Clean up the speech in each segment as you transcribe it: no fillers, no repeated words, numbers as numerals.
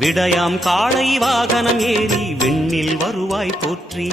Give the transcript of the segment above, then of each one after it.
விடயாம் காளை வாகனம் ஏறி விண்ணில் வருவாய் போற்றி.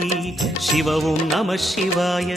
சிவவும் நம சிவாய.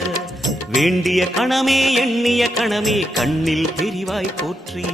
வேண்டிய கணமே எண்ணிய கணமே கண்ணில் தெரிவாய் போற்றி.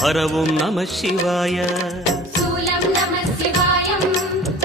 ஹரவும் நம சிவாய. சூலம் நம சிவாயம்,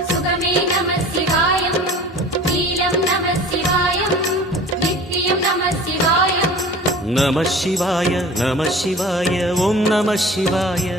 சுகமே நம சிவாயம், நீலம் நம சிவாயம், நித்தியம் நம சிவாயம். நம சிவாய நம சிவாய ஓம் நம சிவாய.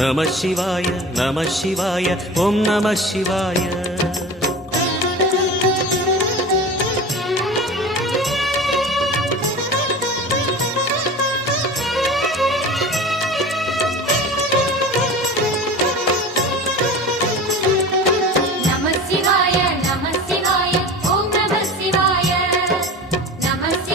நம சிவாய நம சிவாய ஓம் நம சிவாய.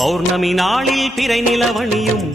பௌர்ணமி நாளில் பிறை நிலவணியும்